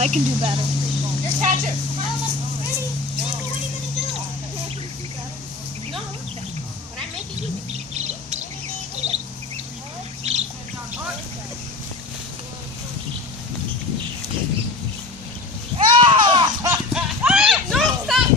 I can do better. You're catcher. No, when I make it, you make it. No, stop!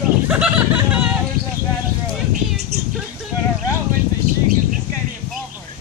But our route went to shit because this guy didn't fall for it.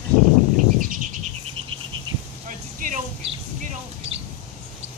Alright, just get open. Just get open.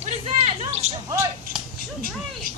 What is that? No. Shoot right.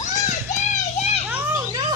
Oh, No.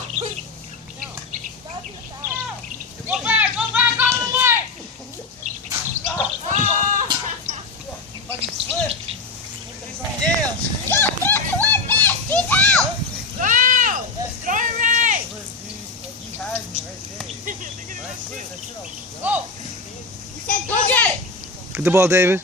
Go back all the way! Fucking slip. Damn. Wow! Throw it right! You had me right there. Go! Go get it! Get the ball, David.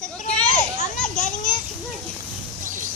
Go get it! I'm not getting it.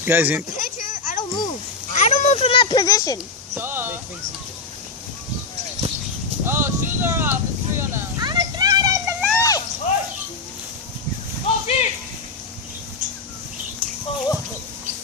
Guys, Pitcher, I don't move. I don't move from that position. Oh, shoes are off. It's real now. I'm gonna throw it in the net. Go deep! Oh,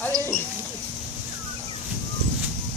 I didn't.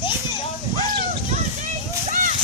David, no, David, stop.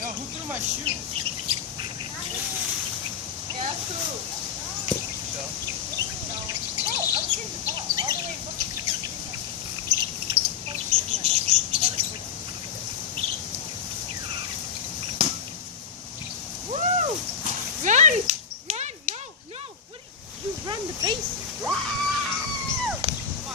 Yo, who threw my shoe? Yeah, cool. Woo! Run! No! What do you run the base?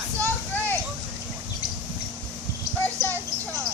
So great. First time to try.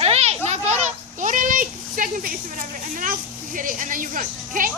Alright, now go to like second base or whatever, and then I'll hit it, and then you run. Okay?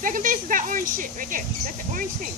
Second base is that orange shit right there. That's the orange thing.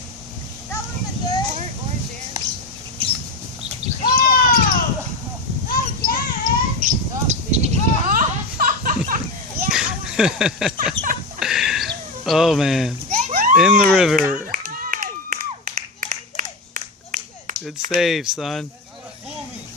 That was the third. Orange there. Oh! Oh, yeah. Stop, baby. oh man, in the river. Good save, son. Fool me.